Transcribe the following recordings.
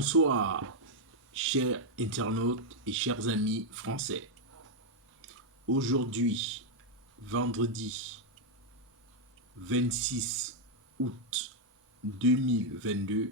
Bonsoir, chers internautes et chers amis français. Aujourd'hui, vendredi 26 août 2022,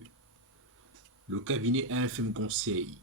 le cabinet AFM Conseil,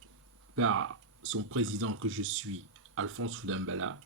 par son président que je suis, Alphonse Foudambala,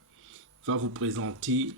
va vous présenter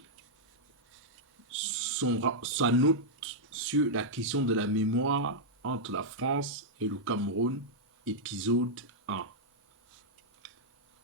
sa note sur la question de la mémoire entre la France et le Cameroun, épisode 1.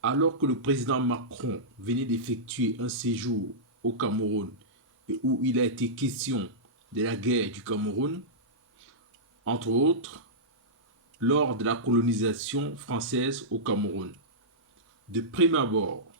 Alors que le président Macron venait d'effectuer un séjour au Cameroun et où il a été question de la guerre du Cameroun, entre autres, lors de la colonisation française au Cameroun. De prime abord,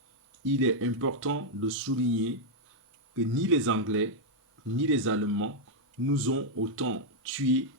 il est important de souligner que ni les Anglais ni les Allemands nous ont autant tués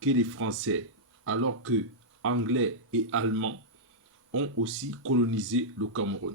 que les Français, alors que Anglais et Allemands ont aussi colonisé le Cameroun.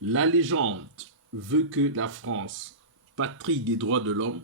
La légende veut que la France, patrie des droits de l'homme,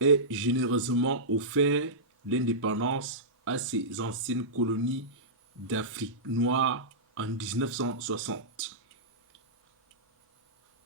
ait généreusement offert l'indépendance à ses anciennes colonies d'Afrique noire en 1960.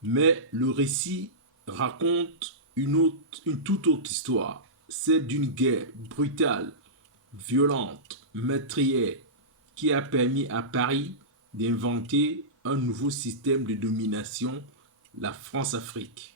Mais le récit raconte une toute autre histoire, celle d'une guerre brutale, violente, meurtrière, qui a permis à Paris d'inventer un nouveau système de domination, la France-Afrique.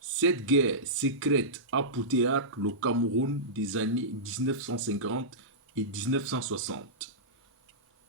Cette guerre secrète a pour théâtre le Cameroun des années 1950 et 1960.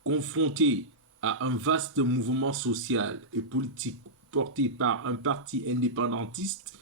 Confronté à un vaste mouvement social et politique porté par un parti indépendantiste,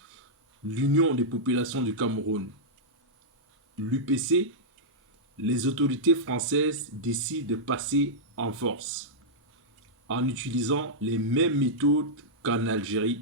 l'Union des populations du Cameroun, l'UPC, les autorités françaises décident de passer en force en utilisant les mêmes méthodes qu'en Algérie: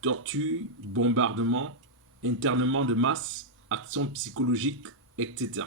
torture, bombardement, internement de masse, actions psychologiques, etc.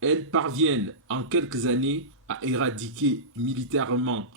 Elles parviennent en quelques années à éradiquer militairement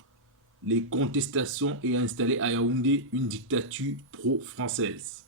les contestations et à installer à Yaoundé une dictature pro-française.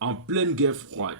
En pleine guerre froide,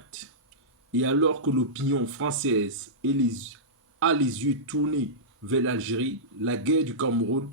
et alors que l'opinion française a les yeux tournés vers l'Algérie, la guerre du Cameroun,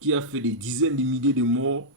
qui a fait des dizaines de milliers de morts,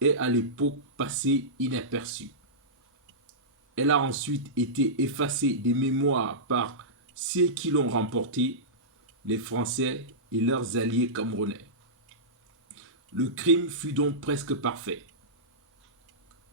est à l'époque passée inaperçue. Elle a ensuite été effacée des mémoires par ceux qui l'ont remportée, les Français et leurs alliés camerounais. Le crime fut donc presque parfait.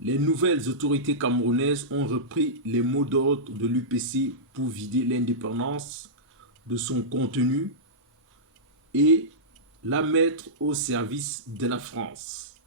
Les nouvelles autorités camerounaises ont repris les mots d'ordre de l'UPC pour vider l'indépendance de son contenu et la mettre au service de la France.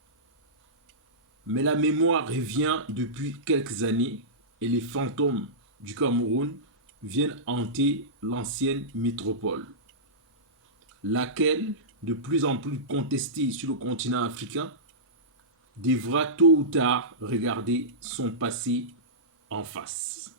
Mais la mémoire revient depuis quelques années et les fantômes du Cameroun viennent hanter l'ancienne métropole, laquelle, de plus en plus contestée sur le continent africain, devra tôt ou tard regarder son passé en face.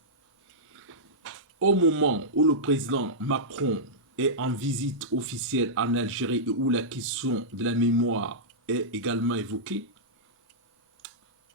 Au moment où le président Macron est en visite officielle en Algérie et où la question de la mémoire est également évoquée,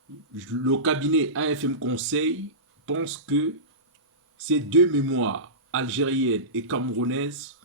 le cabinet AFM Conseil pense que ces deux mémoires, algériennes et camerounaises,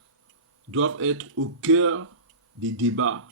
doivent être au cœur des débats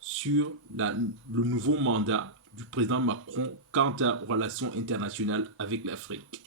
sur le nouveau mandat du président Macron quant aux relations internationales avec l'Afrique.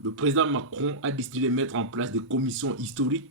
Le président Macron a décidé de mettre en place des commissions historiques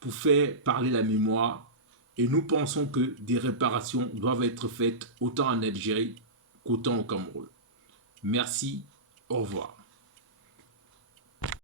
pour faire parler la mémoire et nous pensons que des réparations doivent être faites autant en Algérie qu'autant au Cameroun. Merci, au revoir.